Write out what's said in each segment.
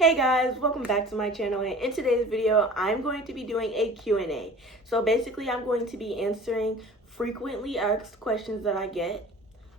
Hey guys, welcome back to my channel, and in today's video I'm going to be doing a Q&A. So basically I'm going to be answering frequently asked questions that I get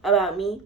about me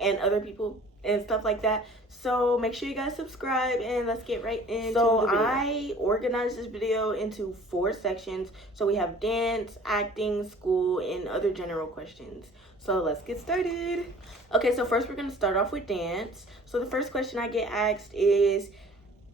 and other people and stuff like that. So make sure you guys subscribe and let's get right into the video. I organized this video into 4 sections. So we have dance, acting, school, and other general questions. So let's get started. Okay, so first we're going to start off with dance. So the first question I get asked is,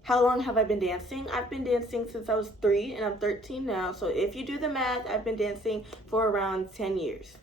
how long have I been dancing? I've been dancing since I was 3 and I'm 13 now. So if you do the math, I've been dancing for around 10 years.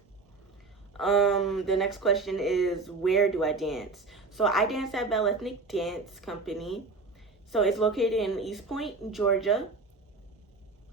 The next question is, where do I dance? So I dance at Bell Ethnic Dance Company. So it's located in East Point, Georgia.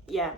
Yeah.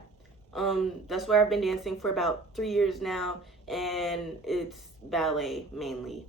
That's where I've been dancing for about 3 years now, and it's ballet mainly.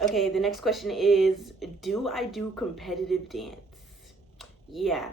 Okay, the next question is, do I do competitive dance? Yeah.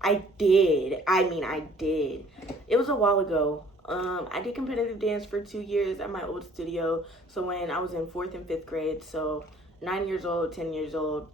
I did. I did. It was a while ago. I did competitive dance for 2 years at my old studio. So when I was in 4th and 5th grade, so 9 years old, 10 years old.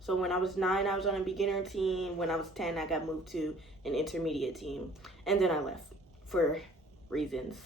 So when I was 9, I was on a beginner team. When I was 10, I got moved to an intermediate team. And then I left for reasons.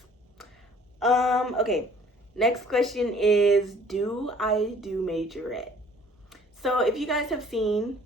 Okay. Next question is, do I do majorette? So if you guys have seen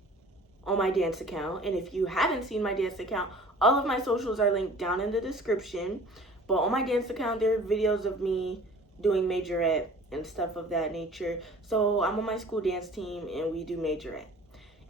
on my dance account, and if you haven't seen my dance account, all of my socials are linked down in the description. But on my dance account, there are videos of me doing majorette and stuff of that nature. So I'm on my school dance team and we do majorette.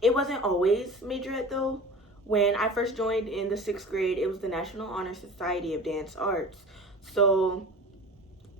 It wasn't always majorette though. When I first joined in the 6th grade, it was the National Honor Society of Dance Arts. So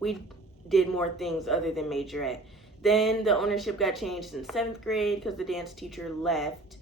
we did more things other than majorette. Then the ownership got changed in 7th grade because the dance teacher left.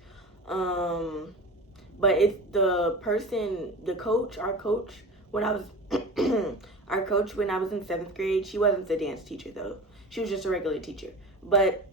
But it's our coach, when I was our coach when I was in 7th grade, she wasn't the dance teacher though. She was just a regular teacher. But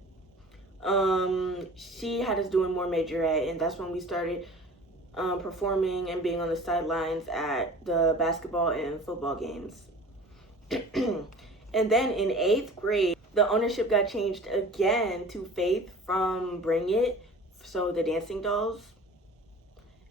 she had us doing more majorette, and that's when we started performing and being on the sidelines at the basketball and football games. And then in 8th grade, the ownership got changed again to Faith from Bring It, so the dancing dolls.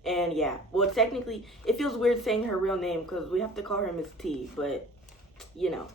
And yeah, well, technically, it feels weird saying her real name because we have to call her Miss T, but you know.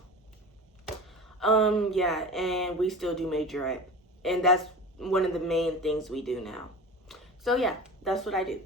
Yeah, and we still do majorette, and that's one of the main things we do now. So yeah, that's what I do.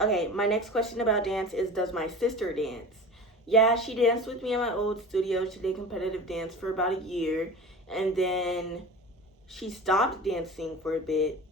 Okay, my next question about dance is, does my sister dance? Yeah, she danced with me in my old studio. She did competitive dance for about a year, and then she stopped dancing for a bit.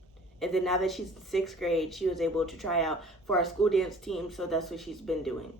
And then now that she's in 6th grade, she was able to try out for our school dance team, so that's what she's been doing.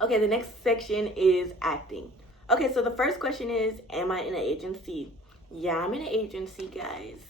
Okay, the next section is acting. Okay, so the first question is, am I in an agency? Yeah, I'm in an agency, guys.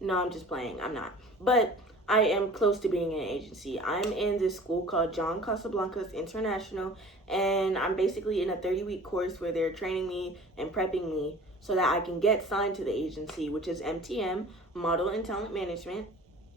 No, I'm just playing. I'm not. But I am close to being in an agency. I'm in this school called John Casablancas International, and I'm basically in a 30-week course where they're training me and prepping me so that I can get signed to the agency, which is MTM, Model and Talent Management.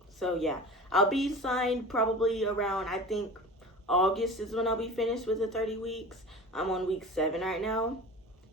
So yeah, I'll be signed probably around, I think, August is when I'll be finished with the 30 weeks. I'm on week 7 right now.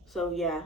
So yeah.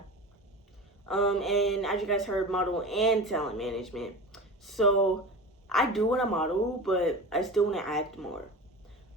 And as you guys heard, Model and Talent Management. So I do want to model, but I still want to act more.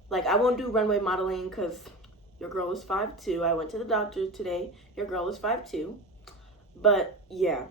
Like, I won't do runway modeling because your girl is 5'2". I went to the doctor today. Your girl is 5'2". But yeah.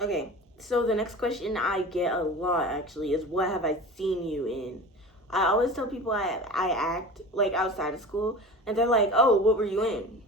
Okay, so the next question I get a lot actually is, what have I seen you in? I always tell people I act like outside of school, and they're like, oh, what were you in?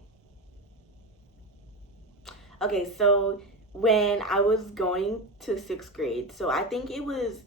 Okay, so when I was going to 6th grade, so I think it was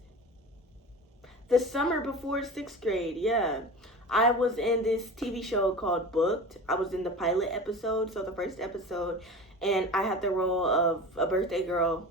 the summer before 6th grade, yeah. I was in this TV show called Booked. I was in the pilot episode, so the first episode, and I had the role of a birthday girl,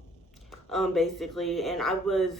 basically, and I was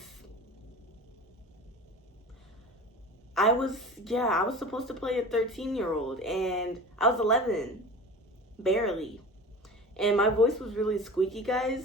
supposed to play a 13-year-old, and I was 11, barely, and my voice was really squeaky, guys.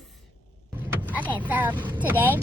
Okay, so today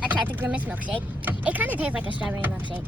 I tried the Grimace milkshake. It kind of tastes like a strawberry milkshake.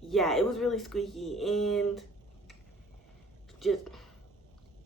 Yeah, it was really squeaky, and just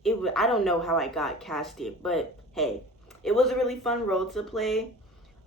I don't know how I got casted, but hey, it was a really fun role to play.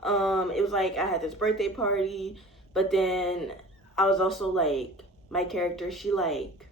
It was like I had this birthday party, but then I was also like, my character, she like,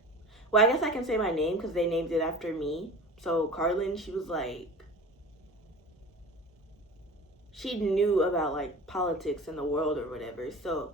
well, I guess I can say my name because they named it after me. So Carlin, she was like, she knew about like politics in the world or whatever. So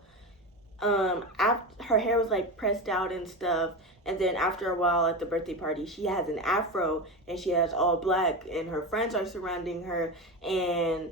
after her hair was like pressed out and stuff, and then after a while at the birthday party she has an afro and she has all black and her friends are surrounding her, and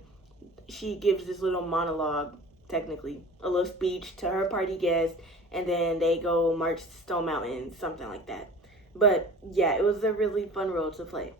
she gives this little monologue, technically a little speech to her party guests, and then they go march to Stone Mountain, something like that. But yeah, it was a really fun role to play.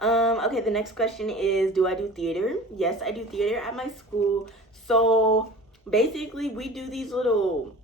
Okay, the next question is, do I do theater? Yes, I do theater at my school. So basically we do these little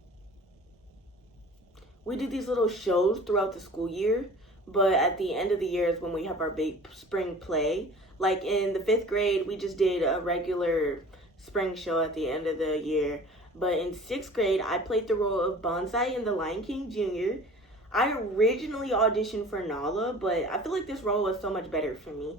shows throughout the school year, but at the end of the year is when we have our big spring play. Like in the 5th grade, we just did a regular spring show at the end of the year. But in 6th grade, I played the role of Bonsai in The Lion King Jr. I originally auditioned for Nala, but I feel like this role was so much better for me.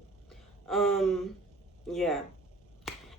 Yeah.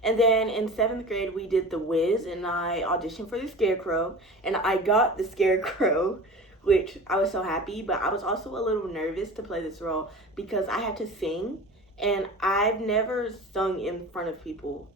And then in 7th grade, we did The Wiz, and I auditioned for the Scarecrow, and I got the Scarecrow, which I was so happy, but I was also a little nervous to play this role because I had to sing, and I've never sung in front of people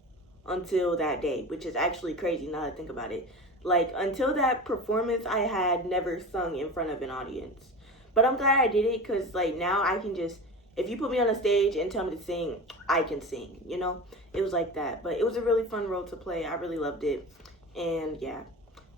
until that day, which is actually crazy now that I think about it. Like, until that performance, I had never sung in front of an audience. But I'm glad I did it because, like, now I can just, if you put me on a stage and tell me to sing, I can sing, you know? It was like that. But it was a really fun role to play. I really loved it. And, yeah.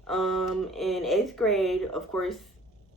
In 8th grade, of course,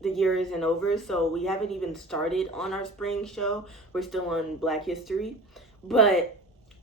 the year isn't over, so we haven't even started on our spring show. We're still on Black History. But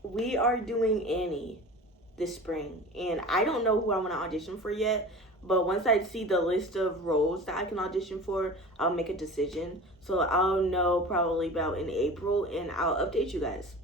we are doing Annie this spring, and I don't know who I want to audition for yet, but once I see the list of roles that I can audition for, I'll make a decision. So I'll know probably about in April, and I'll update you guys.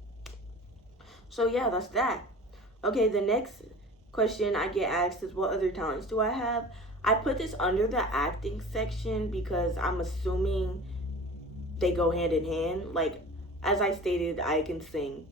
So yeah, that's that. Okay, the next question I get asked is, what other talents do I have? I put this under the acting section because I'm assuming they go hand in hand. Like, as I stated, I can sing.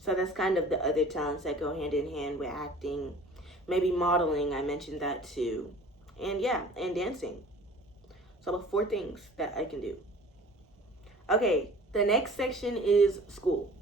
So that's kind of the other talents that go hand in hand with acting. Maybe modeling, I mentioned that too. And yeah, and dancing. So the 4 things that I can do. Okay, the next section is school.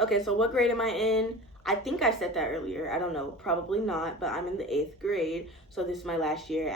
Okay, so what grade am I in? I think I said that earlier. I don't know, probably not, but I'm in the 8th grade. So this is my last year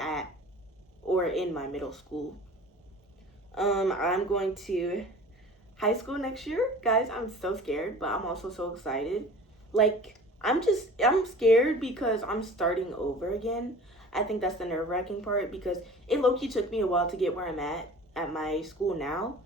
in my middle school. I'm going to high school next year. Guys, I'm so scared, but I'm also so excited. Like, I'm scared because I'm starting over again. I think that's the nerve-wracking part because it low-key took me a while to get where I'm at my school now.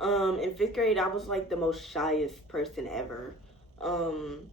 In 5th grade, I was like the most shyest person ever.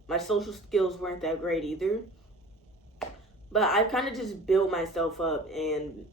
My social skills weren't that great either. But I've kind of just built myself up and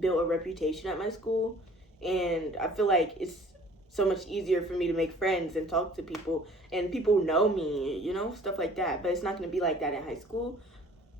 built a reputation at my school. And I feel like it's so much easier for me to make friends and talk to people, and people know me, you know, stuff like that. But it's not going to be like that in high school.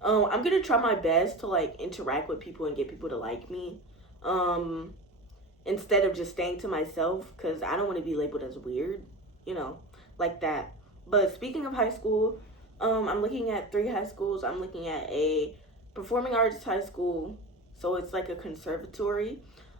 I'm going to try my best to like interact with people and get people to like me, instead of just staying to myself, because I don't want to be labeled as weird, you know, like that. But speaking of high school, I'm looking at 3 high schools. I'm looking at a performing arts high school, so it's like a conservatory.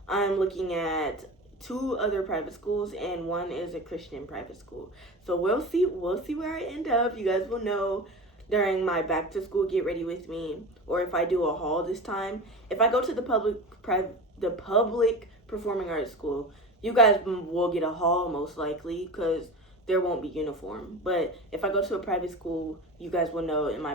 I'm looking at 2 other private schools, and 1 is a Christian private school. So we'll see where I end up. You guys will know during my back to school get ready with me, or if I do a haul this time. If I go to the public performing arts school, you guys will get a haul most likely because there won't be uniform. But if I go to a private school, you guys will know in my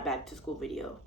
back to school video.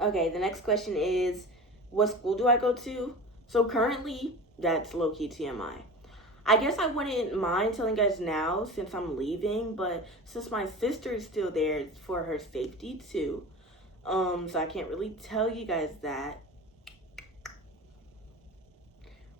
Okay, the next question is, what school do I go to? So currently, that's low-key TMI. I guess I wouldn't mind telling you guys now since I'm leaving, but since my sister is still there, it's for her safety too. So I can't really tell you guys that.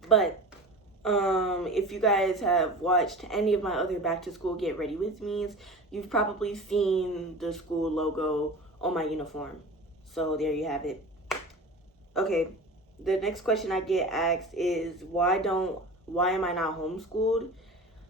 But if you guys have watched any of my other back to school get ready with me's, you've probably seen the school logo on my uniform. So there you have it. Okay. The next question I get asked is, why don't why am I not homeschooled?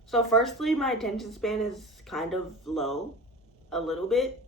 So firstly, my attention span is kind of low, a little bit.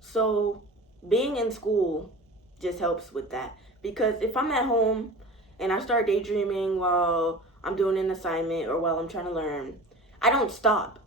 So being in school just helps with that. Because if I'm at home and I start daydreaming while I'm doing an assignment or while I'm trying to learn, I don't stop.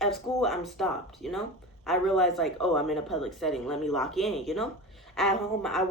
At school, I'm stopped, you know? I realize like, oh, I'm in a public setting. Let me lock in, you know? At home, I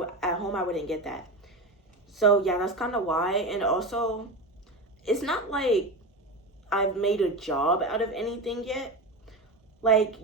wouldn't get that. So yeah, that's kind of why. And also, it's not like I've made a job out of anything yet. Like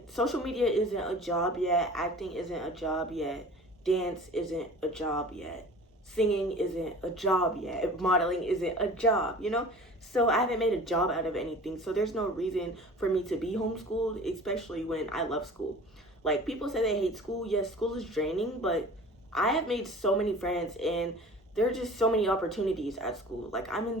social media isn't a job yet. Acting isn't a job yet. Dance isn't a job yet. Singing isn't a job yet. Modeling isn't a job, you know? So I haven't made a job out of anything. So there's no reason for me to be homeschooled, especially when I love school. Like, people say they hate school. Yes, school is draining, but I have made so many friends and there are just so many opportunities at school. Like, I'm in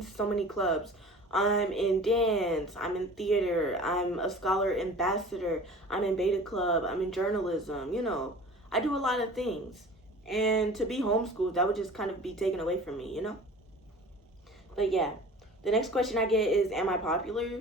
so many clubs. I'm in dance, I'm in theater, I'm a scholar ambassador, I'm in beta club, I'm in journalism, you know. I do a lot of things. And to be homeschooled, that would just kind of be taken away from me, you know? But yeah, the next question I get is, am I popular?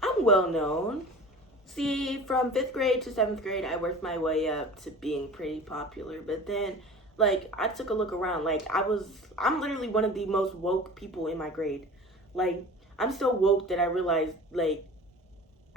I'm well known. See, from 5th grade to 7th grade, I worked my way up to being pretty popular. But then, like, I took a look around. Like, I'm literally one of the most woke people in my grade. Like, I'm so woke that I realized, like,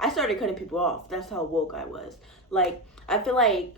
I started cutting people off. That's how woke I was. Like, I feel like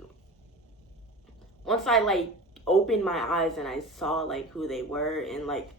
once I, like, opened my eyes and I saw, like, who they were and, like,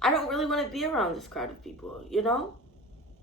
I don't really want to be around this crowd of people, you know?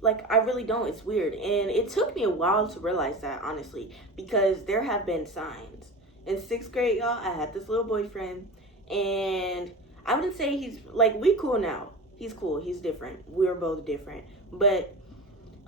Like, I really don't. It's weird. And it took me a while to realize that, honestly, because there have been signs. In 6th grade, y'all, I had this little boyfriend, and I wouldn't say he's, like, we cool now. He's cool. He's different. We're both different. But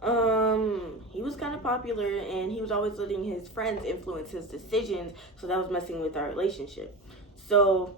he was kind of popular, and he was always letting his friends influence his decisions, so that was messing with our relationship. So,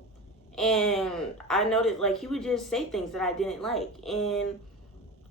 and I noticed, like, he would just say things that I didn't like, and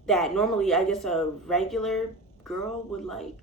that normally, I guess, a regular girl would like.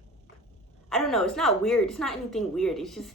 I don't know. It's not weird. It's not anything weird. It's just,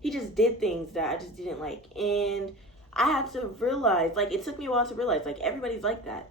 he just did things that I just didn't like, and I had to realize, like, it took me a while to realize, like, everybody's like that.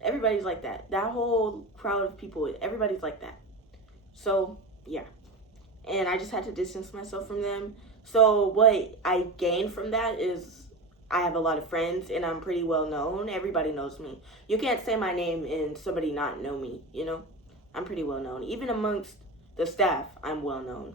Everybody's like that. That whole crowd of people, everybody's like that. So, yeah. And I just had to distance myself from them. So, what I gained from that is I have a lot of friends and I'm pretty well known. Everybody knows me. You can't say my name and somebody not know me, you know? I'm pretty well known. Even amongst the staff, I'm well known.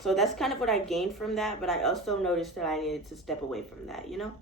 So that's kind of what I gained from that, but I also noticed that I needed to step away from that, you know?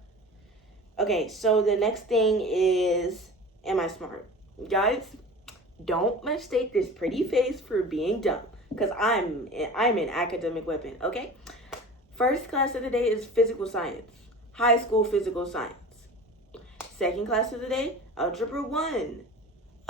Okay, so the next thing is, am I smart? Guys, don't mistake this pretty face for being dumb, because I'm an academic weapon, okay? First class of the day is physical science, high school physical science. Second class of the day, Algebra 1,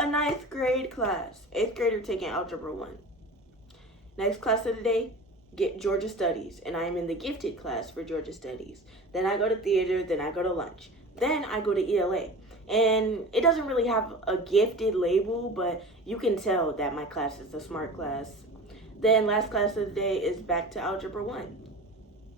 a 9th grade class. 8th grader taking Algebra 1. Next class of the day, get Georgia Studies, and I am in the gifted class for Georgia Studies. Then I go to theater, then I go to lunch. Then I go to ELA. And it doesn't really have a gifted label, but you can tell that my class is a smart class. Then last class of the day is back to Algebra 1.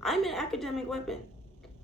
I'm an academic weapon.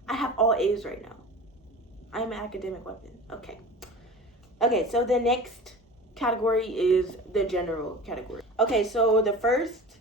I have all A's right now. I'm an academic weapon. Okay, so the next category is the general category. Okay, so the first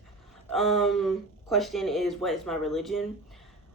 question is, what is my religion?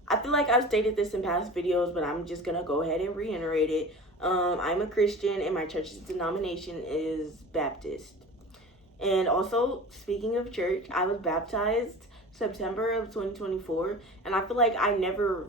I feel like I've stated this in past videos, but I'm just gonna go ahead and reiterate it. I'm a Christian and my church's denomination is Baptist. And also, speaking of church, I was baptized September of 2024, and I feel like I never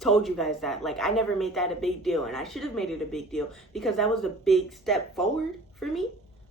told you guys that. Like, I never made that a big deal, and I should have made it a big deal because that was a big step forward for me.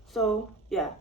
So, yeah.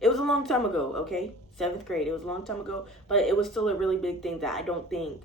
It was a long time ago, okay? 7th grade. It was a long time ago, but it was still a really big thing that I don't think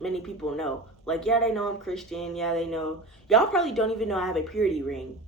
many people know. Like, yeah, they know I'm Christian. Yeah, they know. Y'all probably don't even know I have a purity ring.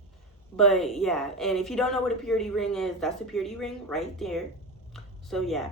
But, yeah. And if you don't know what a purity ring is, that's a purity ring right there. So, yeah.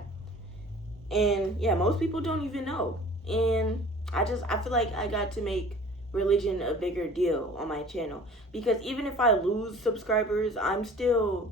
And, yeah, most people don't even know. And I feel like I got to make religion a bigger deal on my channel. Because even if I lose subscribers, I'm still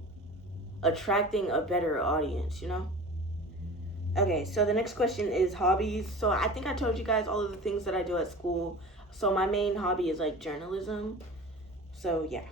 attracting a better audience, you know? Okay, so the next question is hobbies. So I think I told you guys all of the things that I do at school. So my main hobby is like journalism. So yeah.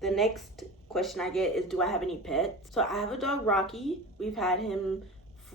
The next question I get is, do I have any pets? So I have a dog, Rocky. We've had him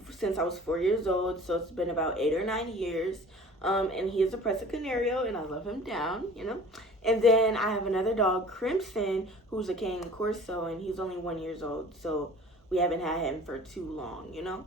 since I was 4 years old, so it's been about 8 or 9 years. And he is a Presa Canario, and I love him down, you know. And then I have another dog, Crimson, who's a Cane Corso, and he's only 1 year old, so we haven't had him for too long, you know.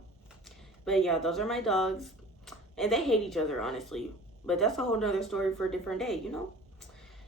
But yeah, those are my dogs, and they hate each other, honestly. But that's a whole nother story for a different day, you know.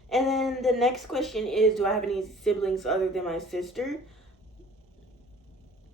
And then the next question is, do I have any siblings other than my sister?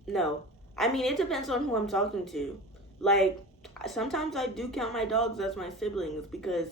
No. I mean, it depends on who I'm talking to. Like, sometimes I do count my dogs as my siblings because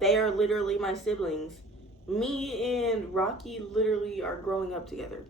they are literally my siblings. Me and Rocky literally are growing up together.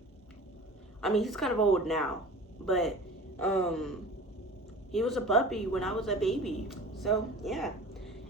I mean, he's kind of old now, but he was a puppy when I was a baby. So, yeah.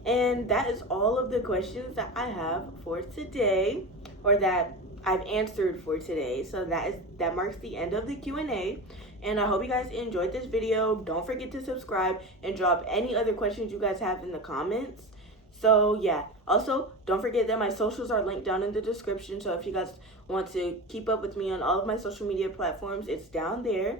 And that is all of the questions that I have for today, or that I've answered for today. So that marks the end of the Q&A. And I hope you guys enjoyed this video. Don't forget to subscribe and drop any other questions you guys have in the comments. So yeah, also don't forget that my socials are linked down in the description. So if you guys want to keep up with me on all of my social media platforms, it's down there.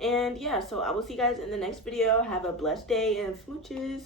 And yeah, so I will see you guys in the next video. Have a blessed day and smooches.